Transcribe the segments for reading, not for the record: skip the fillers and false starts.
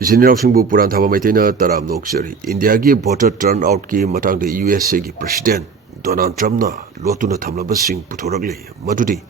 Jinirausingbu Puran Thaba Maitena Taram Noksari, India gi voter turnout ki matang the USA gi President Donald Trump na lotuna thamlaba sing puthoragli madudi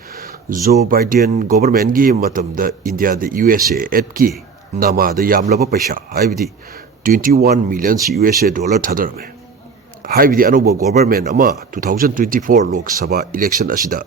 Joe Biden government gi matam da India the USA at ki nama da yamlaba paisa haibidi 21 million USA dollar thadarame haibidi anoba government ama 2024 Lok Sabha election asida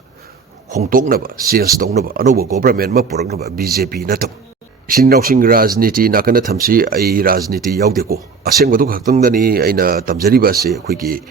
hongtoknaba change tongnaba anoba government ma puraknaba BJP natam Shinrausing Rajniti Nakana Tamsi, I Rajniti Yaudeko. A single Haktangani in a Tamzaribase, Quickie,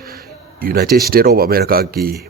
United States of America,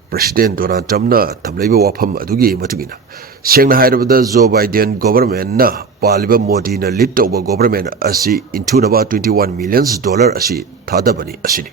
President Donald Trump, Tamleba Wapam Adugi Matugina. Sing the height of the Joe Biden government, na, Paliba Modina lit over government as she into about $21 million as she Thadabani Asini.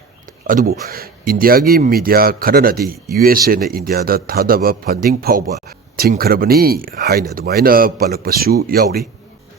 Adubu, Indiagi media Karanati, USA and India that Thadaba funding power. Tinkarabani, Haina Dumaina, Palakpasu, Yauri.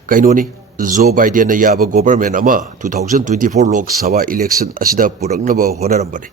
Kainoni, Joe Biden na yaba government ama 2024 Lok Sabha election asida puraknaba Hotnarambra.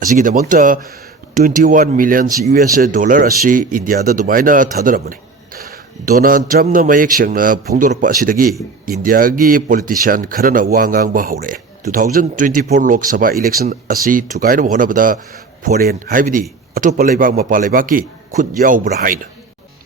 Asigi damakta 21 million US dollar asi India da dumaina thadaramani. Donald Trump na mayek siyang phongdorpa asidagi India gi politician kharana wangang ba hore. 2024 Lok Sabha election asi Thugainaba honabada foreign haibidi atopa leibak mapa leibaki khut yaubra haina.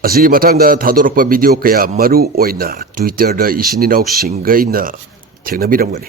Asigi matangda thadorokpa video kaya maru oina Twitter da isininaw singaina thengnabiramgani.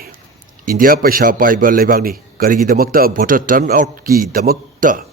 India paisa paiba leibakni karigi damakta voter turnout ki damakta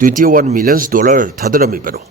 21 million dollar thadarami bano.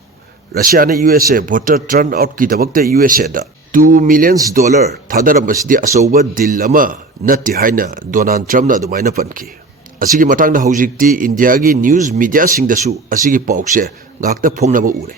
Russia na USA voter turnout ki damakta USA da 2 million dollar thadarambasidi asoba deal ama natti haina Donald Trump na dumaina panki. Asigi matangda hojikti India gi news media singdasu asigi paukse ngakta phongnaba ure.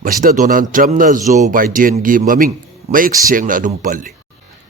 Masida Donald Trump na Joe Biden gi maming mayek seng na dumpalli.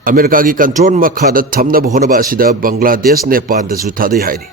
America gi control makhada thamna bahonaba asida Bangladesh Nepal da su thadai haini.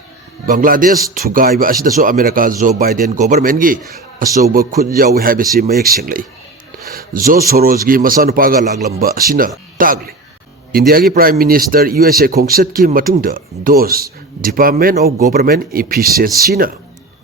Bangladesh thugaiba asida so America Joe Biden government gi asoba khut yawi haibesi mayek seng lai. Joe Soros gi masanupaga laglamba asina tagli. India gi Prime Minister USA Khongset ki matungda DOS Department of Government Efficiency na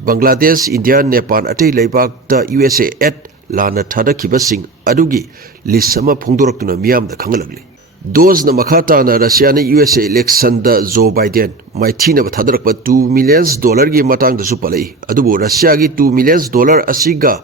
Bangladesh India Nepal atei leibak da USA at Lana Thada Kibasing Adugi Lisama Pongdoraktuna Miam the Kangalagli. Those na Makata na Russia na USA election da Joe Biden, my tina Thadarakpa $2 million gi matang the supalay. Adubo Russia gi $2 million asiga.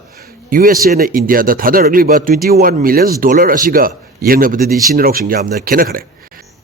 USA na India da Thadaragli ba $21 million asiga. Yang na badadi sinrausing yam na kenakare.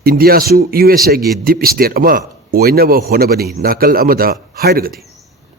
India su USA gi deep state ama oinaba honabani nakal amada hairagati.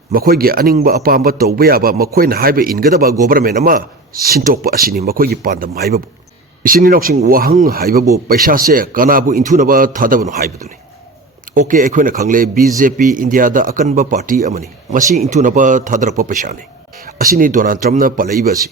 Makoy aning ba apamba tawba yaba makoy na haiba ingadaba government ama sintokpa asini makoy pandam haibabu. Isini noksing wahang haibabu paisa se kanabu intunaba thadabano haibaduni. Okay ekhoina khangle BJP India da akanba party amani. Masi intunaba thadarakpa paisa ne. Asini Donald Trump na palaiba si.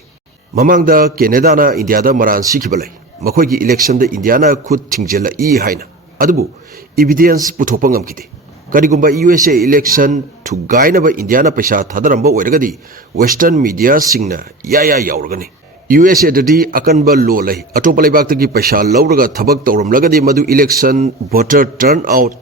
Mamang da Canada na India da maran sikibalai. Makoy gi election da India na khut thingjela I haina. Adubu evidence puthokpa ngamkiti. Karigumba USA election to Thugainaba Indiana paisa thadaramba oiragadi Western media singna yaya yauragani. USA dadi akanba law lai atopa leibakta paisa lauraga thabak tawramlagadi madu election voter turnout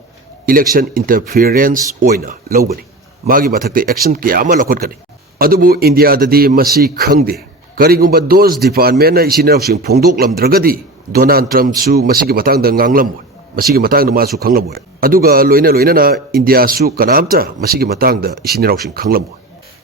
election interference oina lawgani. Magi bathakte action kiyama lakhotkani. Adubu India dadi masi khangde. Karigumba those department na isinawsing phongdoklamdragadi Donald Trump su masigi batangda nganglamwa. Masigi matang na masu khanglamoy. Aduga loina na India su kanamta masigi matang da isinirausing khanglamoy.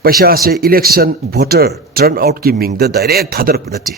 Paisa se election voter turnout ki mingda direct thadar punati.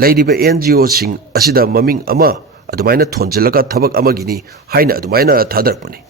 Lady ba NGO sing asida maming ama adumaina thonjelaga thabak amagini haina adumaina thadar puni.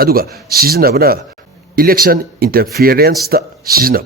Aduga season abana election interference ta season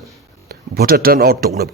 voter turnout tongna.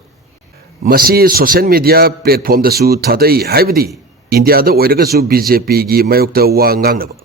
Masi social media platform da su thadai haibidi India da oiragasu BJP gi mayokta wa ngangnaba.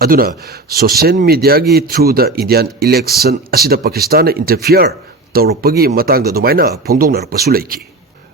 Aduna social media gi through the Indian election asida Pakistan interfere tawrupagi matangda dumaina phongdongnarakpasu leiki.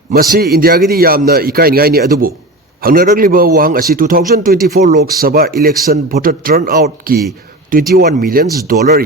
Masi India gi yamna ikai ngai ni adubu hangnaragliba wang asi 2024 Lok Sabha election voter turnout ki $21 million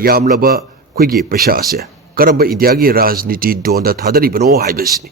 yamlaba khigi paisa ase karamba India gi rajniti donda thadari bano haibasni.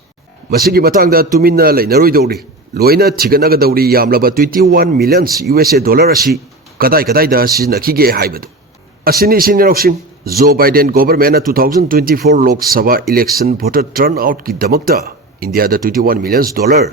Masigi matangda tuminna leinaroi dori Loina Tiganaga Dowry Yamlaba 21 million USA dollar asi kadai da sinakige haibadu. Asini sinirausing Joe Biden government 2024 Lok Sabha election voter turnout ki damakta India da $21 million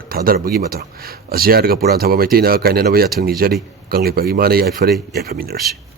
thadarbagi mata. Asia ga puran thaba maitena kainana ba yathang ni jari kanglipagi mana yaifare yaifaminarsi.